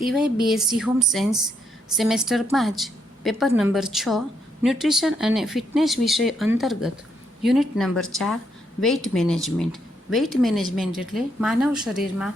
ટીવાય BSc home science semester 5 paper number 6 nutrition અને fitness વિષય અંતર્ગત unit number 4 weight management. Weight management એટલે માનવ શરીરમાં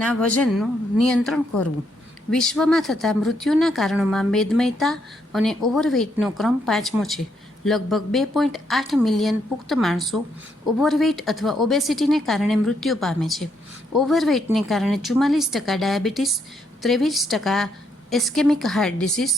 ના વજનનું નિયંત્રણ કરવું. વિશ્વમાં થતા મૃત્યુના કારણોમાં મેદમયતા અને ઓવરવેઇટનો ક્રમ 5મો છે. લગભગ 2.8 મિલિયન પુખ્ત માણસો ઓવરવેઇટ અથવા ઓબેસિટીને કારણે મૃત્યુ પામે છે. ઓવરવેઇટને કારણે 44% ડાયાબિટીસ, 23% ઇસ્કેમિક હાર્ટ ડિસીઝ,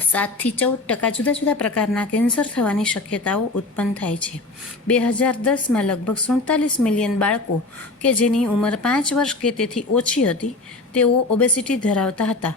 7 થી 14% જુદા જુદા પ્રકારના કેન્સર થવાની શક્યતાઓ ઉત્પન્ન થાય છે. 2010માં લગભગ 47 મિલિયન બાળકો કે જેની ઉંમર 5 વર્ષ કે તેથી ઓછી હતી તેઓ ઓબેસિટી ધરાવતા હતા.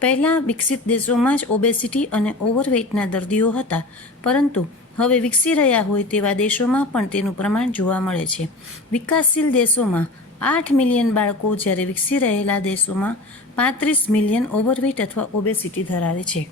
પહેલાં વિકસિત દેશોમાં જ ઓબેસિટી અને ઓવરવેઇટના દર્દીઓ હતા, પરંતુ હવે વિકસી રહ્યા હોય તેવા દેશોમાં પણ તેનું પ્રમાણ જોવા મળે છે. વિકાસશીલ દેશોમાં 8 મિલિયન બાળકો, જ્યારે વિકસી રહેલા દેશોમાં 35 મિલિયન ઓવરવેઇટ અથવા ઓબેસિટી ધરાવે છે.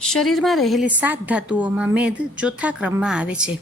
શરીરમાં રહેલી 7 ધાતુઓમાં મેદ ચોથા ક્રમમાં આવે છે.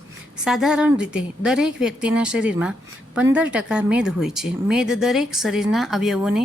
સાધારણ રીતે દરેક વ્યક્તિના શરીરમાં 15% મેદ હોય છે. મેદ દરેક શરીરના અવયવોને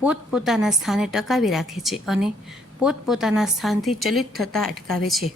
પોતપોતાના સ્થાને ટકાવી રાખે છે અને પોતપોતાના સ્થાનથી ચલિત થતાં અટકાવે છે.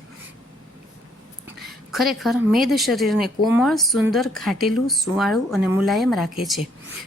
ખરેખર મેદ શરીરને કોમળ, સુંદર, ઘાટેલું, સુંવાળું અને મુલાયમ રાખે છે.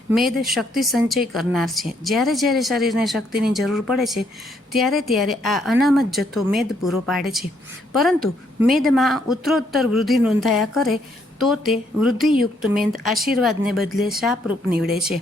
મેદ શક્તિ સંચય કરનાર છે. જ્યારે જ્યારે શરીરને શક્તિની જરૂર પડે છે ત્યારે આ અનામત જથ્થો મેદ પૂરો પાડે છે. પરંતુ મેદમાં ઉત્તરોત્તર વૃદ્ધિ નોંધાયા કરે તો તે વૃદ્ધિયુક્ત મેદ આશીર્વાદને બદલે શાપરૂપ નીવડે છે,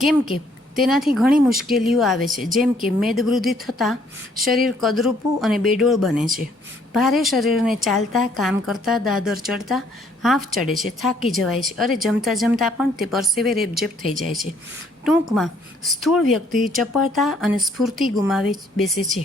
કેમ કે તેનાથી ઘણી મુશ્કેલીઓ આવે છે, જેમ કે મેદ વૃદ્ધિ થતાં શરીર કદરૂપું અને બેડોળ બને છે. ભારે શરીરને ચાલતા, કામ કરતા, દાદર ચડતા હાંફ ચડે છે, થાકી જવાય છે. અરે જમતા જમતા પણ તે પરસેવે રેબઝેબ થઈ જાય છે. ટૂંકમાં સ્થૂળ વ્યક્તિ ચપળતા અને સ્ફૂર્તિ ગુમાવી બેસે છે.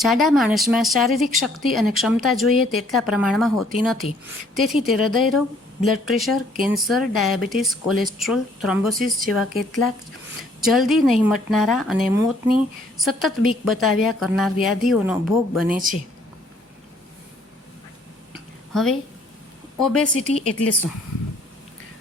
જાડા માણસમાં શારીરિક શક્તિ અને ક્ષમતા જોઈએ તેટલા પ્રમાણમાં હોતી નથી. તેથી તે હૃદયરોગ, blood pressure, cancer, diabetes, cholesterol, thrombosis જેવા કેટલાક જલ્દી નહીં મટનારા અને મોતની સતત બીક બતાવ્યા કરનાર વ્યાધિઓનો ભોગ બને છે. હવે ઓબેસિટી એટલે શું?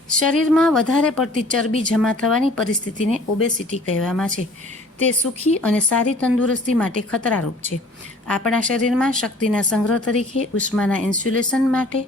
શરીરમાં વધારે પડતી ચરબી જમા થવાની પરિસ્થિતિને ઓબેસિટી કહેવામાં છે. તે સુખી અને સારી તંદુરસ્તી માટે ખતરારૂપ છે. આપણા શરીરમાં શક્તિના સંગ્રહ તરીકે, ઉષ્માના ઇન્સ્યુલેશન માટે,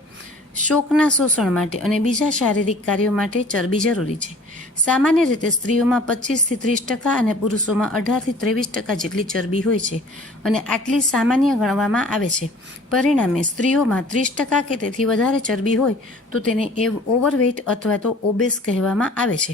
શોકના શોષણ માટે અને બીજા શારીરિક કાર્યો માટે ચરબી જરૂરી છે. સામાન્ય રીતે સ્ત્રીઓમાં 25 થી 30% અને પુરુષોમાં 18 થી 23% જેટલી ચરબી હોય છે અને આટલી સામાન્ય ગણવામાં આવે છે. પરિણામે સ્ત્રીઓમાં 30% કે તેથી વધારે ચરબી હોય તો તેને ઓવરવેઇટ અથવા તો ઓબેસ કહેવામાં આવે છે.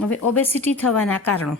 હવે ઓબેસિટી થવાના કારણો.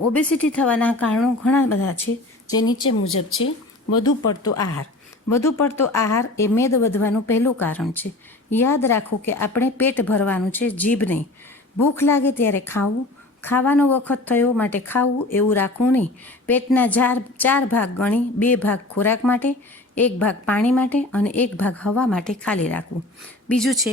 ઓબેસિટી થવાના કારણો ઘણા બધા છે, જે નીચે મુજબ છે. વધુ પડતો આહાર. વધુ પડતો આહાર એ મેદ વધવાનું પહેલું કારણ છે. યાદ રાખો કે આપણે પેટ ભરવાનું છે, જીભ નહીં. ભૂખ લાગે ત્યારે ખાવું, ખાવાનો વખત થયો માટે ખાવું એવું રાખવું નહીં. પેટના 4 ભાગ ગણી 2 ભાગ ખોરાક માટે, 1 ભાગ પાણી માટે અને 1 ભાગ હવા માટે ખાલી રાખવું. બીજું છે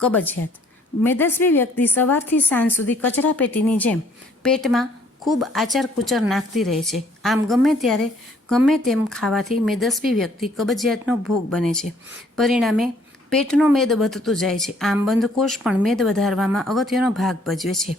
કબજિયાત. મેદસ્વી વ્યક્તિ સવારથી સાંજ સુધી કચરાપેટીની જેમ પેટમાં ખૂબ આચાર કૂચર નાખતી રહે છે. આમ ગમે ત્યારે ગમે તેમ ખાવાથી મેદસ્વી વ્યક્તિ કબજિયાતનો ભોગ બને છે. પરિણામે પેટનો મેદ વધતો જાય છે. આમ બંધકોષ પણ મેદ વધારવામાં અગત્યનો ભાગ ભજવે છે.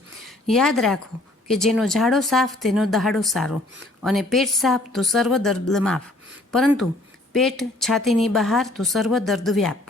યાદ રાખો કે જેનો ઝાડો સાફ તેનો દાડો સારો, અને પેટ સાફ તો સર્વ દર્દ માફ, પરંતુ પેટ છાતીની બહાર તો સર્વ દર્દ વ્યાપ.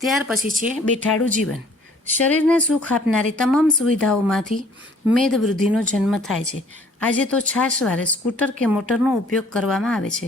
ત્યાર પછી છે બેઠાડું જીવન. શરીરને સુખ આપનારી તમામ સુવિધાઓમાંથી મેદ વૃદ્ધિનો જન્મ થાય છે. આજે તો છાશવારે સ્કૂટર કે મોટરનો ઉપયોગ કરવામાં આવે છે.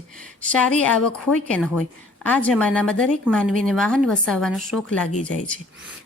સારી આવક હોય કે ન હોય, આ જમાનામાં દરેક માનવીને વાહન વસાવવાનો શોખ લાગી જાય છે.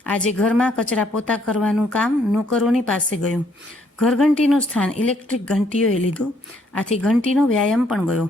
આજે ઘરમાં કચરા પોતા કરવાનું કામ નોકરોની પાસે ગયું. ઘરઘંટીનું સ્થાન ઇલેક્ટ્રિક ઘંટીઓએ લીધું. આથી ઘંટીનો વ્યાયામ પણ ગયો.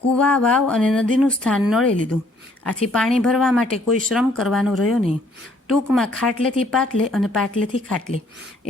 કૂવા, વાવ અને નદીનું સ્થાન નળે લીધું. આથી પાણી ભરવા માટે કોઈ શ્રમ કરવાનો રહ્યો નહીં. ટૂંકમાં ખાટલેથી પાટલે અને પાટલેથી ખાટલે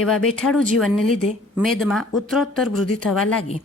એવા બેઠાડું જીવનને લીધે મેદમાં ઉત્તરોત્તર વૃદ્ધિ થવા લાગી.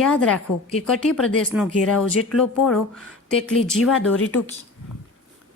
યાદ રાખો કે કટી પ્રદેશનો ઘેરાવો જેટલો પહોળો તેટલી જીવાદોરી ટૂંકી.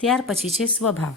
ત્યાર પછી છે સ્વભાવ.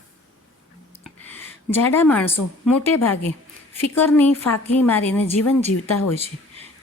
જાડા માણસો મોટે ભાગે ફિકરની ફાંકી મારીને જીવન જીવતા હોય છે.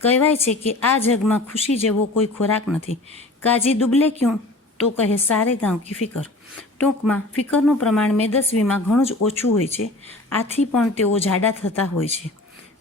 કહેવાય છે કે આ જગમાં ખુશી જેવો કોઈ ખોરાક નથી. કાજી દુબલે ક્યું તો કહે સારે ગાંવ કી ફિકર. ટૂંકમાં ફિકરનું પ્રમાણ મેદસ્વીમાં ઘણું જ ઓછું હોય છે. આથી પણ તેઓ જાડા થતા હોય છે.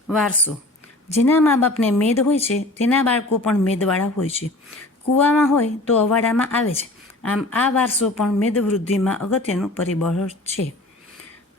વારસો. જેના મા બાપને મેદ હોય છે તેના બાળકો પણ મેદવાળા હોય છે. કૂવામાં હોય તો અવાડામાં આવે છે. આમ આ વારસો પણ મેદવૃદ્ધિમાં અગત્યનું પરિબળ છે.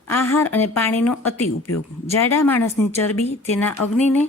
આહાર અને પાણીનો અતિ ઉપયોગ. જાડા માણસની ચરબી તેના અગ્નિને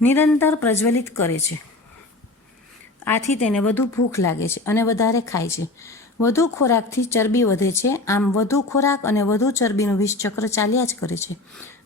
નિરંતર પ્રજ્વલિત કરે છે. આથી તેને વધુ ભૂખ લાગે છે અને વધારે ખાય છે. વધુ ખોરાકથી ચરબી વધે છે. આમ વધુ ખોરાક અને વધુ ચરબીનું વિષચક્ર ચાલ્યા જ કરે છે.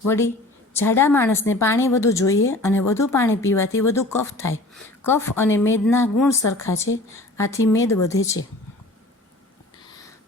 વળી જાડા માણસને પાણી વધુ જોઈએ અને વધુ પાણી પીવાથી વધુ કફ થાય. કફ અને મેદના ગુણ સરખા છે. આથી મેદ વધે છે.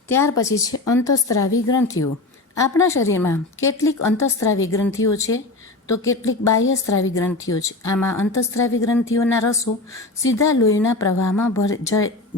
ત્યાર પછી છે અંતઃસ્ત્રાવી ગ્રંથિઓ. આપણા શરીરમાં કેટલીક અંતઃસ્ત્રાવી ગ્રંથિઓ છે તો કેટલીક બાહ્યસ્ત્રાવી ગ્રંથિઓ છે. આમાં અંતઃસ્ત્રાવી ગ્રંથિઓના રસો સીધા લોહીના પ્રવાહમાં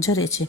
ઝરે છે.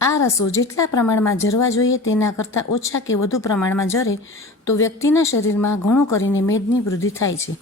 આ રસો જેટલા પ્રમાણમાં ઝરવા જોઈએ તેના કરતાં ઓછા કે વધુ પ્રમાણમાં ઝરે તો વ્યક્તિના શરીરમાં ઘણું કરીને મેદની વૃદ્ધિ થાય છે.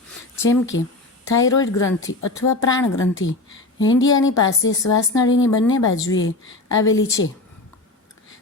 જેમ કે થાઇરોઇડ ગ્રંથિ અથવા પ્રાણ ગ્રંથિ હેંડિયાની પાસે શ્વાસનળીની બંને બાજુએ આવેલી છે.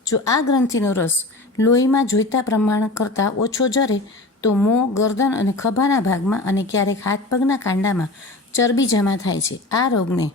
જો આ ગ્રંથિનો રસ લોહીમાં જોઈતા પ્રમાણ કરતાં ઓછો ઝરે તો મોં, ગરદન અને ખભાના ભાગમાં અને ક્યારેક હાથ પગના કાંડામાં ચરબી જમા થાય છે. આ રોગને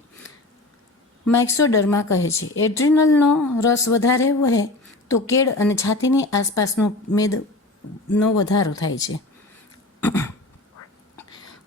માઇક્સોડર્મા કહે છે. એડ્રિનલનો રસ વધારે વહે તો કેળ અને છાતીની આસપાસનો મેદનો વધારો થાય છે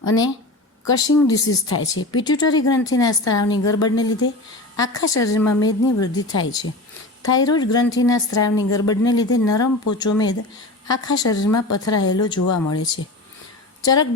અને કશિંગ ડિસીઝ થાય છે. પિટ્યુટરી ગ્રંથિના સ્ત્રાવની ગરબડને લીધે આખા શરીરમાં મેદની વૃદ્ધિ થાય છે. થાઇરોઇડ ગ્રંથિના સ્ત્રાવની ગરબડને લીધે નરમ પોચો મેદ આખા શરીરમાં પથરાયેલો જોવા મળે છે. ચરક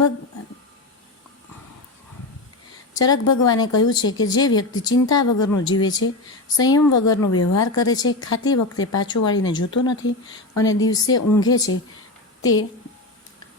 ભગવાને કહ્યું છે કે જે વ્યક્તિ ચિંતા વગરનું જીવે છે, સંયમ વગરનો વ્યવહાર કરે છે, ખાતી વખતે પાછું વાળીને જોતો નથી અને દિવસે ઊંઘે છે તે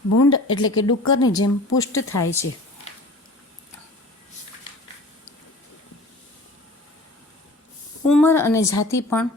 ભૂંડ એટલે કે ડુક્કરની જેમ પુષ્ટ થાય છે. ઉંમર અને જાતિ પણ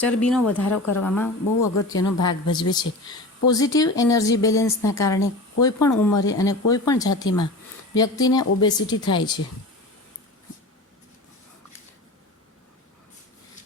ચરબીનો વધારો કરવામાં બહુ અગત્યનો ભાગ ભજવે છે. પોઝિટિવ એનર્જી બેલેન્સના કારણે કોઈપણ ઉંમરે અને કોઈપણ જાતિમાં વ્યક્તિને ઓબેસિટી થાય છે.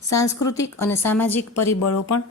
સાંસ્કૃતિક અને સામાજિક પરિબળો પણ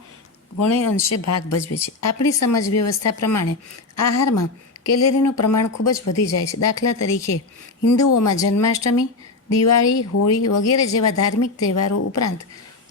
ઘણે અંશે ભાગ ભજવે છે. આપણી સમજ વ્યવસ્થા પ્રમાણે આહારમાં કેલેરીનું પ્રમાણ ખૂબ જ વધી જાય છે. દાખલા તરીકે હિન્દુઓમાં જન્માષ્ટમી, દિવાળી, હોળી વગેરે જેવા ધાર્મિક તહેવારો ઉપરાંત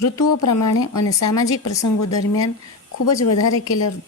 ઋતુઓ પ્રમાણે અને સામાજિક પ્રસંગો દરમિયાન ખૂબ જ વધારે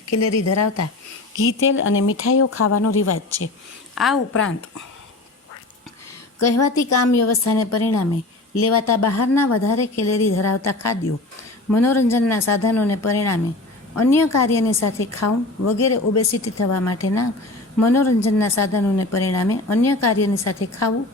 કેલેરી ધરાવતા ઘી, તેલ અને મીઠાઈઓ ખાવાનો રિવાજ છે. આ ઉપરાંત કહેવાતી કામ વ્યવસ્થાને પરિણામે લેવાતા બહારના વધારે કેલેરી ધરાવતા ખાદ્યો, મનોરંજનના સાધનોને પરિણામે અન્ય કાર્યની સાથે ખાવું વગેરે ઓબેસિટી થવા માટેના મનોરંજનના સાધનોને પરિણામે અન્ય કાર્યની સાથે ખાવું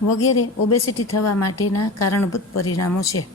વગેરે ઓબેસિટી થવા માટેના કારણભૂત પરિણામો છે.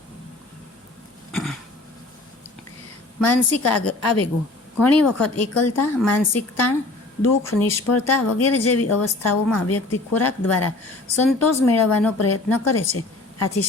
માનસિક આવેગો. ઘણી વખત એકલતા, માનસિક તાણ, દુઃખ, નિષ્ફળતા વગેરે જેવી અવસ્થાઓમાં વ્યક્તિ ખોરાક દ્વારા સંતોષ મેળવવાનો પ્રયત્ન કરે છે. આથી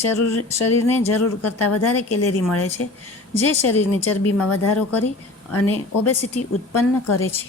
શરીરને જરૂર કરતાં વધારે કેલેરી મળે છે, જે શરીરની ચરબીમાં વધારો કરી અને ઓબેસિટી ઉત્પન્ન કરે છે.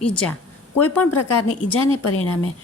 ઈજા. કોઈપણ પ્રકારની ઈજાને પરિણામે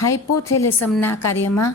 હાઇપોથેલેસમના કાર્યમાં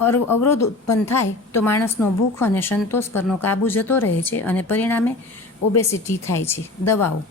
અવરોધ ઉત્પન્ન થાય તો માણસનો ભૂખ અને સંતોષ પરનો કાબુ જતો રહે છે અને પરિણામે ઓબેસિટી થાય છે. દવાઓ.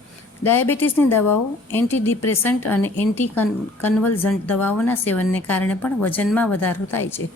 ડાયાબિટીસની દવાઓ, એન્ટીડિપ્રેસન્ટ અને એન્ટી કન્વલ્ઝન્ટ દવાઓના સેવનને કારણે પણ વજનમાં વધારો થાય છે.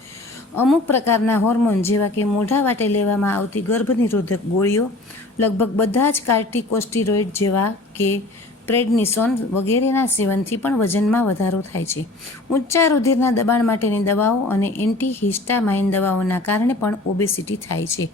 અમુક પ્રકારના હોર્મોન જેવા કે મોઢા વાટે લેવામાં આવતી ગર્ભનિરોધક ગોળીઓ, લગભગ બધા જ કાર્ટિકોસ્ટીરોઇડ જેવા કે પ્રેડનિસોન વગેરેના સેવનથી પણ વજનમાં વધારો થાય છે. ઊંચા રુધિરના દબાણ માટેની દવાઓ અને એન્ટીહિસ્ટામાઇન દવાઓના કારણે પણ ઓબેસિટી થાય છે.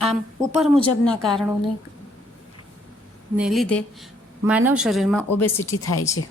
આમ ઉપર મુજબના કારણોને લીધે માનવ શરીરમાં ઓબેસિટી થાય છે.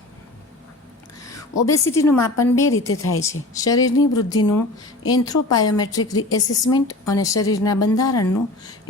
ઓબેસિટીનું માપન બે રીતે થાય છે: શરીરની વૃદ્ધિનું એન્થ્રોપાયોમેટ્રિક એસેસમેન્ટ અને શરીરના બંધારણનું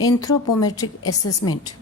એન્થ્રોપોમેટ્રિક એસેસમેન્ટ.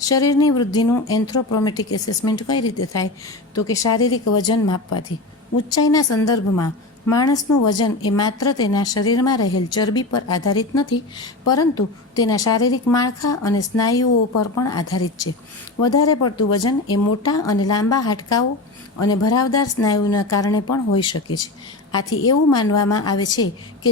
શરીરની વૃદ્ધિનું એન્થ્રોપોમેટ્રિક એસેસમેન્ટ કઈ રીતે થાય તો કે શારીરિક વજન માપવાથી. ઊંચાઈના સંદર્ભમાં માણસનું વજન એ માત્ર તેના શરીરમાં રહેલ ચરબી પર આધારિત નથી, પરંતુ તેના શારીરિક માળખા અને સ્નાયુઓ પર પણ આધારિત છે. વધારે પડતું વજન એ મોટા અને લાંબા હાડકાઓ અને ભરાવદાર સ્નાયુઓના કારણે પણ હોઈ શકે છે. આથી એવું માનવામાં આવે છે કે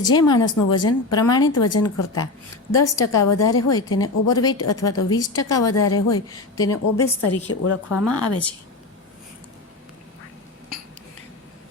જે માણસનું વજન પ્રમાણિત વજન કરતાં 10% વધારે હોય તેને ઓવરવેઇટ અથવા તો 20% વધારે હોય તેને ઓબેસ તરીકે ઓળખવામાં આવે છે.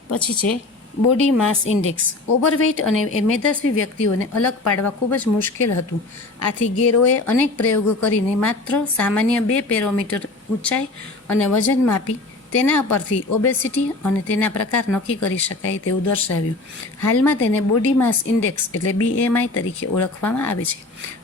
પછી છે બોડી માસ ઇન્ડેક્સ. ઓવરવેઇટ અને મેદસ્વી વ્યક્તિઓને અલગ પાડવા ખૂબ જ મુશ્કેલ હતું. આથી ગેરોએ અનેક પ્રયોગો કરીને માત્ર સામાન્ય 2 પેરોમીટર ઊંચાઈ અને વજન માપી તેના પરથી ઓબેસિટી અને તેના પ્રકાર નક્કી કરી શકાય તેવું દર્શાવ્યું. હાલમાં તેને બોડી માસ ઇન્ડેક્સ એટલે BMI તરીકે ઓળખવામાં આવે છે.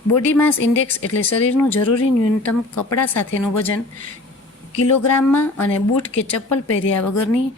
બોડી માસ ઇન્ડેક્સ એટલે શરીરનું જરૂરી ન્યૂનતમ કપડાં સાથેનું વજન કિલોગ્રામમાં અને બૂટ કે ચપ્પલ પહેર્યા વગરની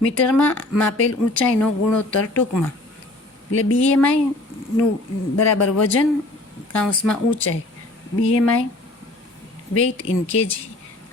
મીટરમાં માપેલ ઊંચાઈનો ગુણોત્તર ટૂંકમાં. એટલે BMIનું બરાબર વજન કાઉન્સમાં ઊંચાઈ, BMI weight in KG,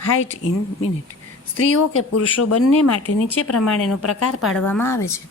height in minute. સ્ત્રીઓ કે પુરુષો બંને માટે નીચે પ્રમાણેનો પ્રકાર પાડવામાં આવે છે.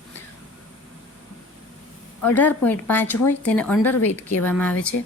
18.5 હોય તેને અંડરવેઇટ કહેવામાં આવે છે.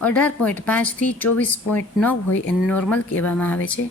18.5 થી 24.9 હોય એને નોર્મલ કહેવામાં આવે છે.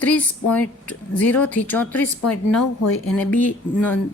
30.0 થી 34.9 હોય એને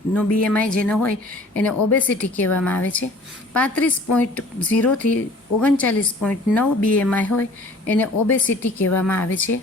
નો BMI જેનો હોય એને ઓબેસિટી કહેવામાં આવે છે. 35.0 થી 39.9 BMI હોય એને ઓબેસિટી કહેવામાં આવે છે.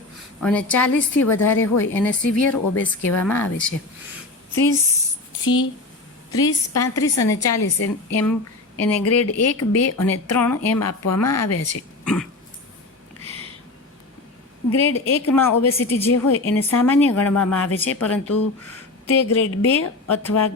અને 40થી વધારે હોય એને સિવિયર ઓબેસ કહેવામાં આવે છે. 35 અને 40 એમ એને ગ્રેડ 1, 2 અને 3 એમ આપવામાં આવ્યા છે. ગ્રેડ 1માં ઓબેસિટી જે હોય એને સામાન્ય ગણવામાં આવે છે, પરંતુ તે ગ્રેડ 2 અથવા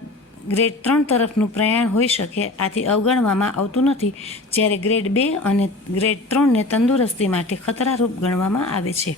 ગ્રેડ 3 તરફનું પ્રયાણ હોઈ શકે, આથી અવગણવામાં આવતું નથી. જ્યારે ગ્રેડ 2 અને ગ્રેડ 3ને તંદુરસ્તી માટે ખતરારૂપ ગણવામાં આવે છે.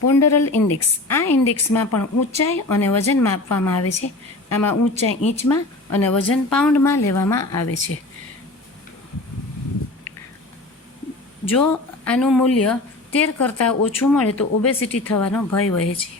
પોન્ડરલ ઇન્ડેક્સ. આ ઇન્ડેક્સમાં પણ ઊંચાઈ અને વજન માપવામાં આવે છે. આમાં ઊંચાઈ ઇંચમાં અને વજન પાઉન્ડમાં લેવામાં આવે છે. જો આનું મૂલ્ય 13 કરતાં ઓછું મળે તો ઓબેસિટી થવાનો ભય રહે છે.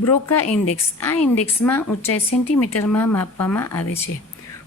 Broca index. આ ઇન્ડેક્સમાં ઊંચાઈ સેન્ટીમીટરમાં માપવામાં આવે છે.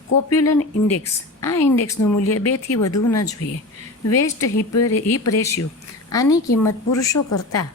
Corpulence index. આ ઇન્ડેક્સનું મૂલ્ય 2 થી વધુ ન જોઈએ. Waist hip ratio. આની કિંમત પુરુષો કરતાં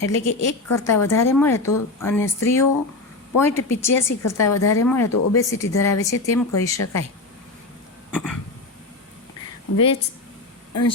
એટલે કે 1 કરતાં વધારે મળે તો અને સ્ત્રીઓ 0.85 કરતાં વધારે મળે તો ઓબેસિટી ધરાવે છે તેમ કહી શકાય.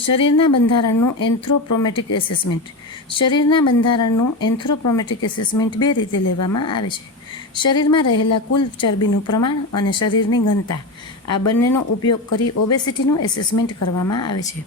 શરીરના બંધારણનું એન્થ્રોપોમેટ્રિક એસેસમેન્ટ. શરીરના બંધારણનું એન્થ્રોપોમેટ્રિક એસેસમેન્ટ 2 રીતે લેવામાં આવે છે. શરીરમાં રહેલા કુલ ચરબીનું પ્રમાણ અને શરીરની ઘનતા, આ બંનેનો ઉપયોગ કરી ઓબેસિટીનું એસેસમેન્ટ કરવામાં આવે છે.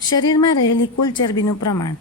શરીરમાં રહેલી કુલ ચરબીનું પ્રમાણ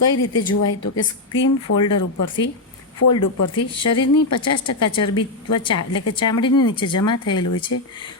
કઈ રીતે જોવાય તો કે સ્કિન ફોલ્ડ ઉપરથી શરીરની 50% ચરબી ત્વચા એટલે કે ચામડીની નીચે જમા થયેલ હોય છે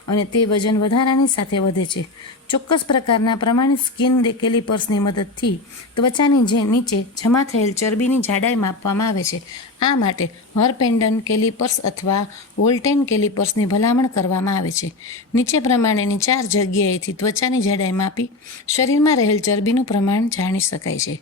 અને તે વજન વધારાની સાથે વધે છે. ચોક્કસ પ્રકારના પ્રમાણિત સ્કિન કેલિપર્સની મદદથી ત્વચાની નીચે જમા થયેલ ચરબીની જાડાઈ માપવામાં આવે છે. આ માટે હરપેન્ડન કેલિપર્સ અથવા વોલ્ટેન કેલિપર્સની ભલામણ કરવામાં આવે છે. નીચે પ્રમાણેની 4 જગ્યાએથી ત્વચાની જાડાઈ માપી શરીરમાં રહેલ ચરબીનું પ્રમાણ જાણી શકાય છે.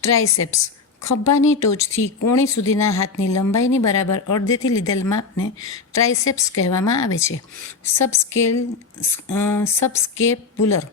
ટ્રાઇસેપ્સ. ખભાની ટોચથી કોણી સુધીના હાથની લંબાઈની બરાબર અડધેથી લીધેલ માપને ટ્રાઇસેપ્સ કહેવામાં આવે છે. સબસ્કેપ્યુલર.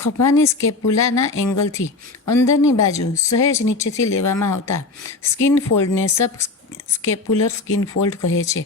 ખભાની સ્કેપ્યુલાના એંગલથી અંદરની બાજુ સહેજ નીચેથી લેવામાં આવતા સ્કિન ફોલ્ડને સબસ્કેપ્યુલર સ્કિન ફોલ્ડ કહે છે.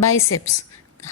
બાયસેપ્સ.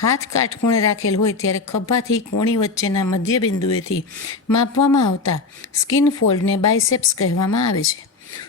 હાથ કાટખૂણે રાખેલ હોય ત્યારે ખભાથી કોણી વચ્ચેના મધ્ય બિંદુએથી માપવામાં આવતા સ્કિન ફોલ્ડને બાયસેપ્સ કહેવામાં આવે છે.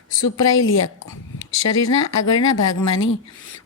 સુપ્રાઇલિયા. શરીરના આગળના ભાગમાંની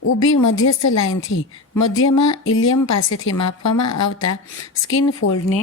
ઊભી મધ્યસ્થ લાઇનથી મધ્યમાં ઇલિયમ પાસેથી માપવામાં આવતા સ્કિન ફોલ્ડને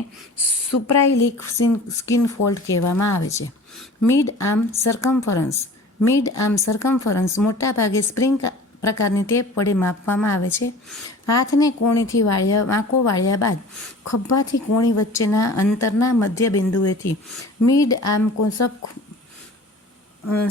સુપ્રાઇલિક સ્કિન ફોલ્ડ કહેવામાં આવે છે. Mid arm circumference. Mid arm circumference મોટાભાગે સ્પ્રિંગ પ્રકારની ટેપ વડે માપવામાં આવે છે. હાથને કોણીથી વાંકો વાળ્યા બાદ ખભાથી કોણી વચ્ચેના અંતરના મધ્ય બિંદુએથી મિડ આર્મ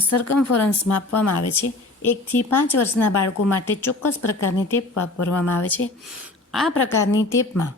સર્કમ્ફરન્સ માપવામાં આવે છે. 1 થી 5 વર્ષના બાળકો માટે ચોક્કસ પ્રકારની ટેપ વાપરવામાં આવે છે. આ પ્રકારની ટેપમાં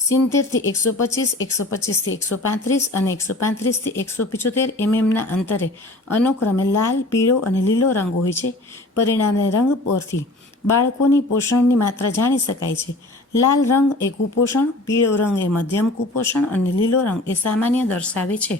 70થી 125, 125થી 135 અને 135થી 175 mm અંતરે અનુક્રમે લાલ, પીળો અને લીલો રંગ હોય છે. પરિણામે રંગ પરથી બાળકોની પોષણની માત્રા જાણી શકાય છે. લાલ રંગ એ કુપોષણ, પીળો રંગ એ મધ્યમ કુપોષણ અને લીલો રંગ એ સામાન્ય દર્શાવે છે.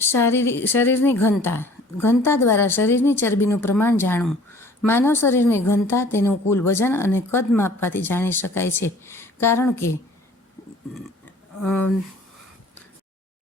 શરીરની ઘનતા દ્વારા શરીરની ચરબીનું પ્રમાણ જાણવું. માનવ શરીરની ઘનતા તેનું કુલ વજન અને કદ માપવાથી જાણી શકાય છે. કારણ કે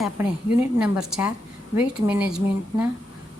આપણે યુનિટ નંબર 4 વેઇટ મેનેજમેન્ટના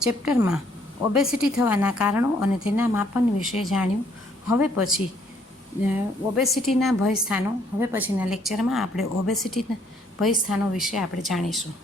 ચેપ્ટરમાં ઓબેસિટી થવાના કારણો અને તેના માપન વિશે જાણ્યું. હવે પછી ઓબેસિટીના ભય સ્થાનો. હવે પછીના લેક્ચરમાં આપણે ઓબેસિટીના ભય સ્થાનો વિશે આપણે જાણીશું.